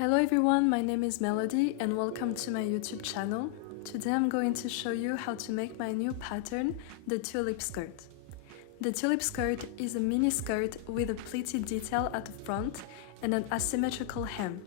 Hello everyone, my name is Melody and welcome to my YouTube channel. Today I'm going to show you how to make my new pattern, the tulip skirt. The tulip skirt is a mini skirt with a pleated detail at the front and an asymmetrical hem.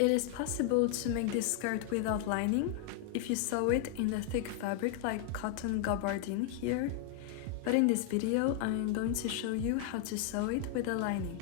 It is possible to make this skirt without lining if you sew it in a thick fabric like cotton gabardine here, but in this video I'm going to show you how to sew it with a lining.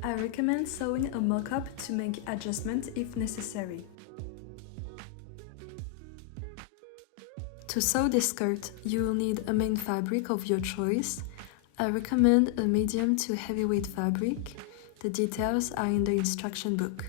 I recommend sewing a mock-up to make adjustments if necessary. To sew this skirt, you will need a main fabric of your choice. I recommend a medium to heavyweight fabric. The details are in the instruction book.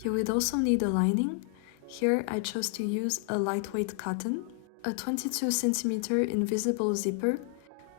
You would also need a lining. Here I chose to use a lightweight cotton, a 22 cm invisible zipper.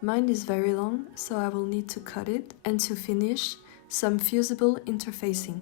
Mine is very long, so I will need to cut it, and to finish, some fusible interfacing.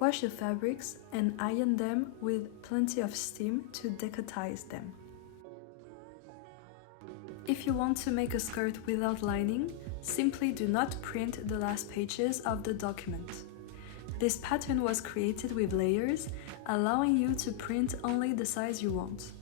Wash your fabrics and iron them with plenty of steam to decotize them. If you want to make a skirt without lining, simply do not print the last pages of the document. This pattern was created with layers, allowing you to print only the size you want.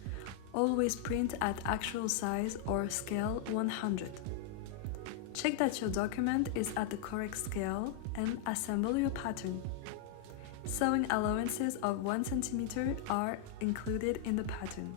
Always print at actual size or scale 100. Check that your document is at the correct scale and assemble your pattern. Sewing allowances of 1 cm are included in the pattern.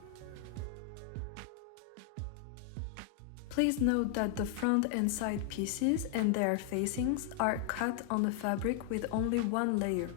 Please note that the front and side pieces and their facings are cut on the fabric with only one layer.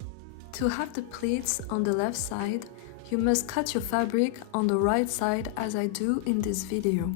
To have the pleats on the left side, you must cut your fabric on the right side as I do in this video.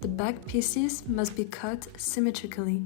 The back pieces must be cut symmetrically.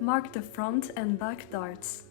Mark the front and back darts.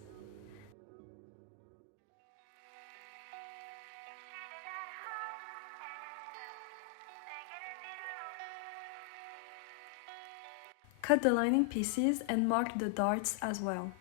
Cut the lining pieces and mark the darts as well.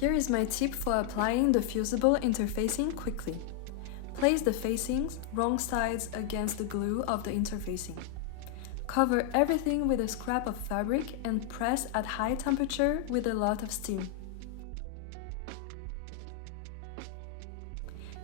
Here is my tip for applying the fusible interfacing quickly. Place the facings wrong sides against the glue of the interfacing. Cover everything with a scrap of fabric and press at high temperature with a lot of steam.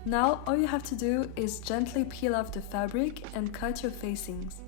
Now all you have to do is gently peel off the fabric and cut your facings.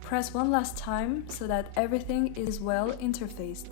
Press one last time so that everything is well interfaced.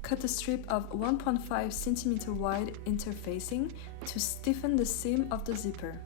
Cut a strip of 1.5 cm wide interfacing to stiffen the seam of the zipper.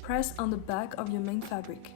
Press on the back of your main fabric.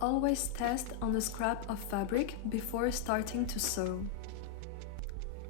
Always test on a scrap of fabric before starting to sew.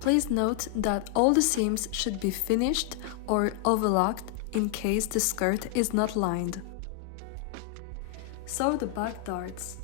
Please note that all the seams should be finished or overlocked in case the skirt is not lined. Sew the back darts.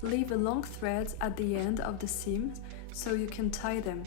Leave a long thread at the end of the seams so you can tie them.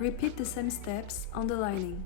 Repeat the same steps on the lining.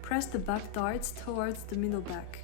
Press the back darts towards the middle back.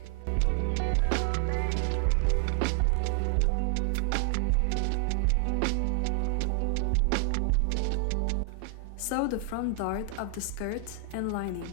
Sew the front dart of the skirt and lining.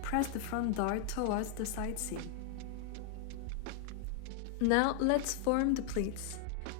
Press the front dart towards the side seam. Now let's form the pleats.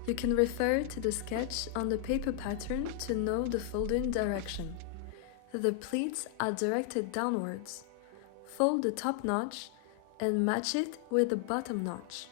You can refer to the sketch on the paper pattern to know the folding direction. The pleats are directed downwards. Fold the top notch and match it with the bottom notch.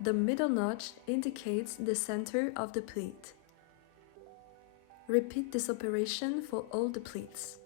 The middle notch indicates the center of the pleat. Repeat this operation for all the pleats.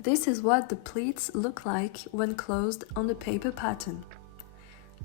This is what the pleats look like when closed on the paper pattern.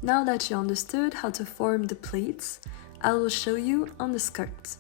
Now that you understood how to form the pleats, I will show you on the skirt.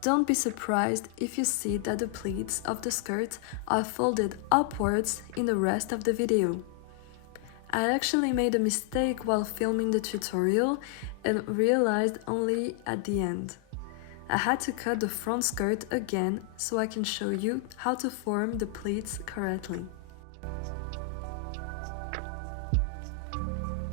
Don't be surprised if you see that the pleats of the skirt are folded upwards in the rest of the video. I actually made a mistake while filming the tutorial and realized only at the end. I had to cut the front skirt again so I can show you how to form the pleats correctly.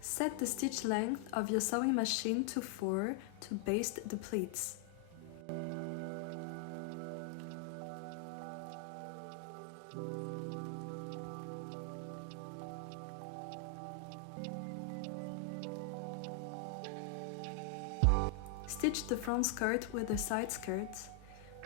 Set the stitch length of your sewing machine to 4 to baste the pleats. Stitch the front skirt with the side skirt.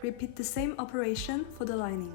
Repeat the same operation for the lining.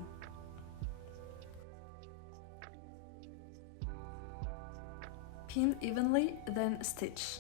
Pin evenly, then stitch.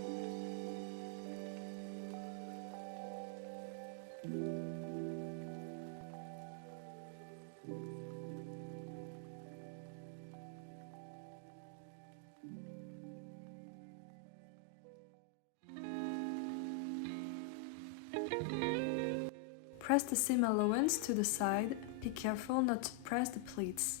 Press the seam allowance to the side, be careful not to press the pleats.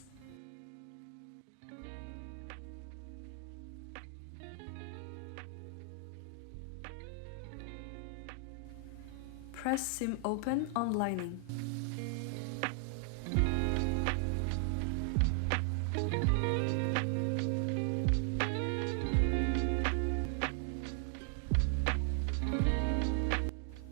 Press seam open on lining.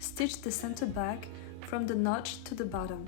Stitch the center back from the notch to the bottom.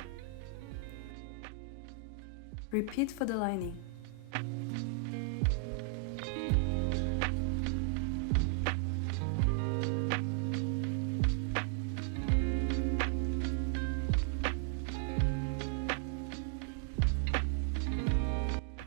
Repeat for the lining.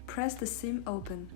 Press the seam open.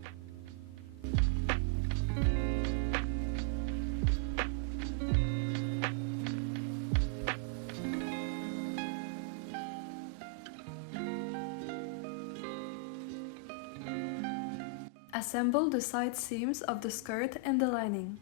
Assemble the side seams of the skirt and the lining.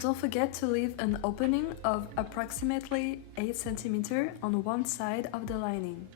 Don't forget to leave an opening of approximately 8 cm on one side of the lining.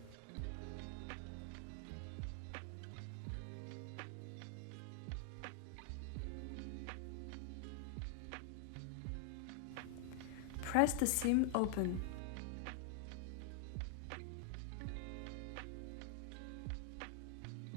Press the seam open.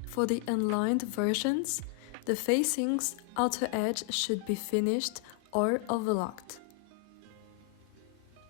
For the unlined versions, the facing's outer edge should be finished or overlocked.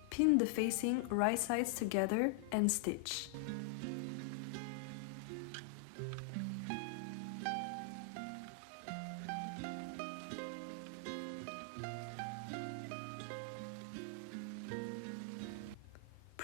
Pin the facing right sides together and stitch.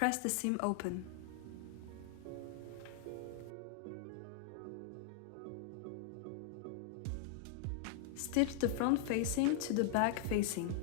Press the seam open. Stitch the front facing to the back facing.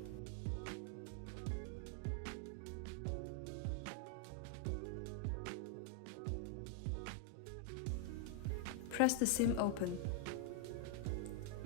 Press the seam open.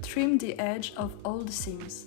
Trim the edge of all the seams.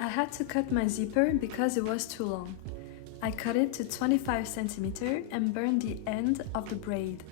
I had to cut my zipper because it was too long. I cut it to 25 cm and burned the end of the braid,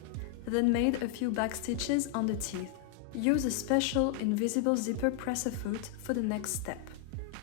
then made a few back stitches on the teeth. Use a special invisible zipper press-a-foot for the next step.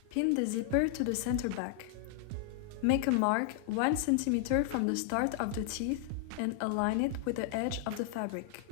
Pin the zipper to the center back. Make a mark 1 cm from the start of the teeth and align it with the edge of the fabric.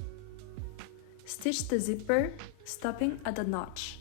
Stitch the zipper, stopping at the notch.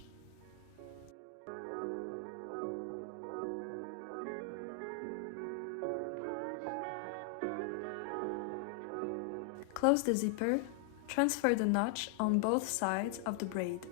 Close the zipper, transfer the notch on both sides of the braid.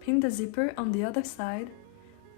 Pin the zipper on the other side,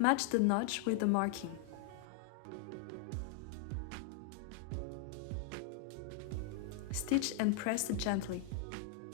match the notch with the marking. Stitch and press gently.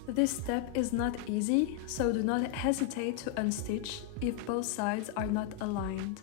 This step is not easy, so do not hesitate to unstitch if both sides are not aligned.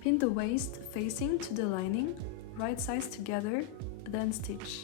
Pin the waist facing to the lining, right sides together, then stitch.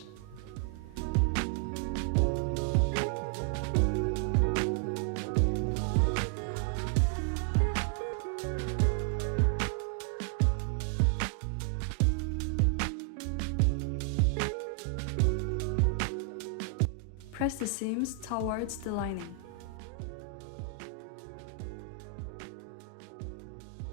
Press the seams towards the lining.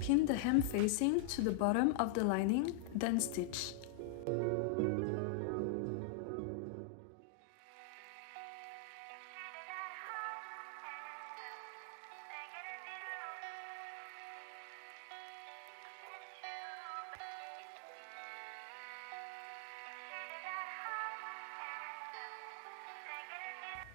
Pin the hem facing to the bottom of the lining, then stitch.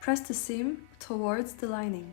Press the seam towards the lining.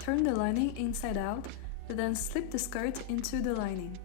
Turn the lining inside out, then slip the skirt into the lining.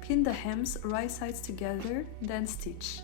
Pin the hems right sides together, then stitch.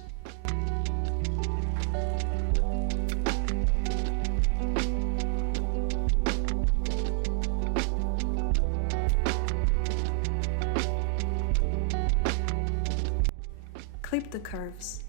Clip the curves.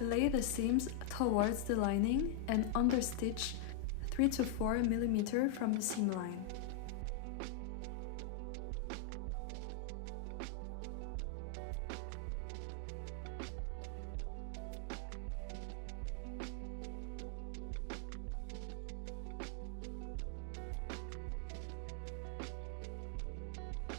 Lay the seams towards the lining and understitch 3 to 4 mm from the seam line.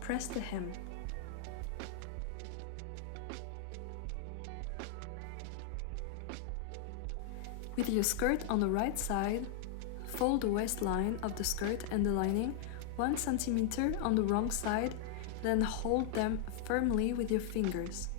Press the hem. With your skirt on the right side, fold the waistline of the skirt and the lining 1 cm on the wrong side, then hold them firmly with your fingers.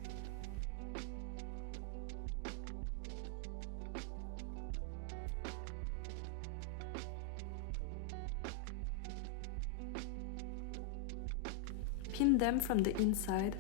Pin them from the inside,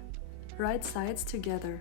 right sides together.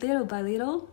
Little by little,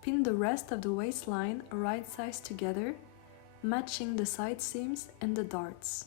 pin the rest of the waistline right sides together, matching the side seams and the darts.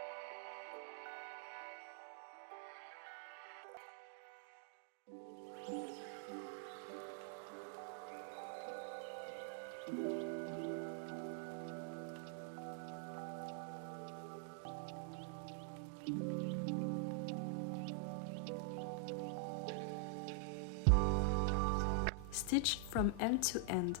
Stitch from end to end.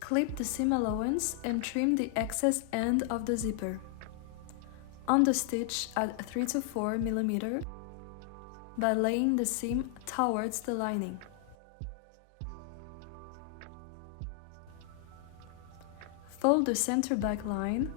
Clip the seam allowance and trim the excess end of the zipper. On the stitch, add 3 to 4 mm by laying the seam towards the lining. Fold the center back line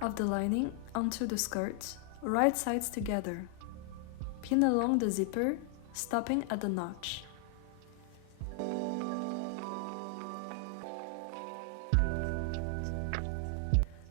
of the lining onto the skirt, right sides together. Pin along the zipper, stopping at the notch.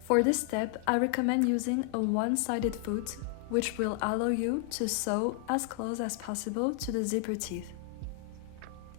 For this step, I recommend using a one-sided foot, which will allow you to sew as close as possible to the zipper teeth.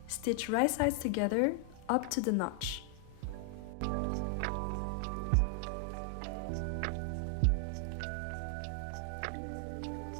Stitch right sides together up to the notch.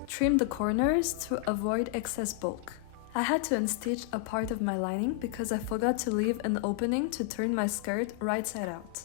Trim the corners to avoid excess bulk. I had to unstitch a part of my lining because I forgot to leave an opening to turn my skirt right side out.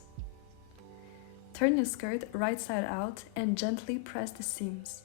Turn your skirt right side out and gently press the seams.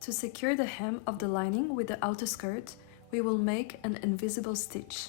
To secure the hem of the lining with the outer skirt, we will make an invisible stitch.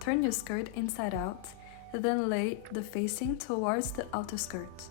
Turn your skirt inside out, then lay the facing towards the outer skirt.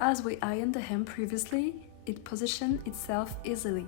As we ironed the hem previously, it positioned itself easily.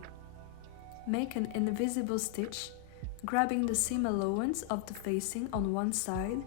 Make an invisible stitch, grabbing the seam allowance of the facing on one side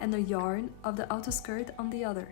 and the yarn of the outer skirt on the other.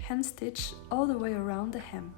Hand stitch all the way around the hem.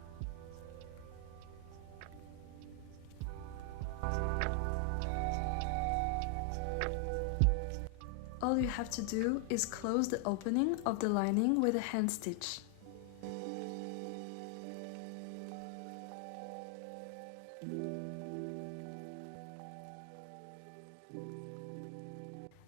All you have to do is close the opening of the lining with a hand stitch.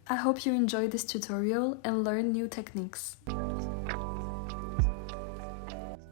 I hope you enjoyed this tutorial and learned new techniques.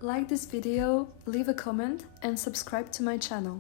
Like this video, leave a comment and subscribe to my channel.